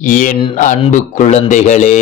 என் அன்பு குழந்தைகளே,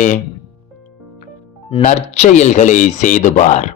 நற்செயல்களை செய்து பார்.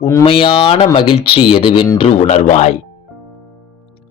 உண்மையான மகிழ்ச்சி எதுவென்று உணர்வாய்.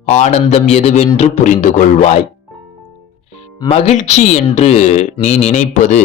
ஆனந்தம் எதுவென்று புரிந்து கொள்வாய். மகிழ்ச்சி என்று நீ நினைப்பது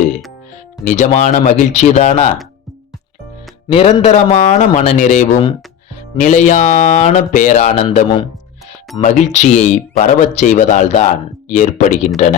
நிஜமான மகிழ்ச்சிதானா? நிரந்தரமான மனநிறைவும் நிலையான பேரானந்தமும் மகிழ்ச்சியை பரவச் செய்வதால் தான் ஏற்படுகின்றன,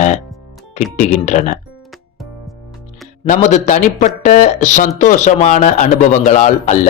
கிட்டுகின்றன. நமது தனிப்பட்ட சந்தோஷமான அனுபவங்களால் அல்ல.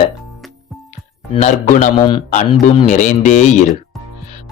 நற்குணமும் அன்பும் நிறைந்தே இரு.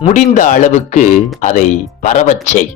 முடிந்த அளவுக்கு அதை பரவச் செய்.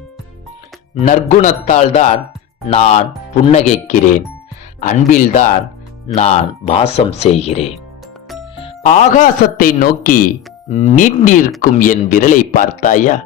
நற்குணத்தால் தான் நான் புன்னகைக்கிறேன், அன்பில்தான் நான் வாசம் செய்கிறேன். ஆகாசத்தை நோக்கி நீண்டிருக்கும் என் விரலை பார்த்தாயா?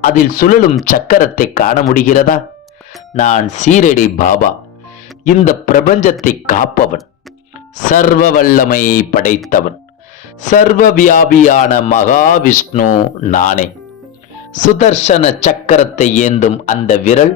அதில் சுழலும் சக்கரத்தை காண முடிகிறதா? நான் சீரடி பாபா, இந்த பிரபஞ்சத்தை காப்பவன், சர்வ வல்லமை படைத்தவன், சர்வ வியாபியான மகாவிஷ்ணு நானே. சுதர்சன சக்கரத்தை ஏந்தும் அந்த விரல்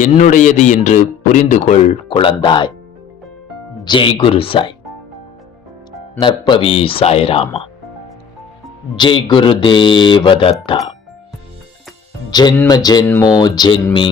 என்னுடையது என்று புரிந்து கொள் குழந்தாய். ஜெய் குரு சாய். நற்பவி சாய்ராமா. जय गुरुदेव दत्ता. जन्म जन्मो जन्मी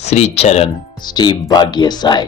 श्री चरण श्री भाग्य साई.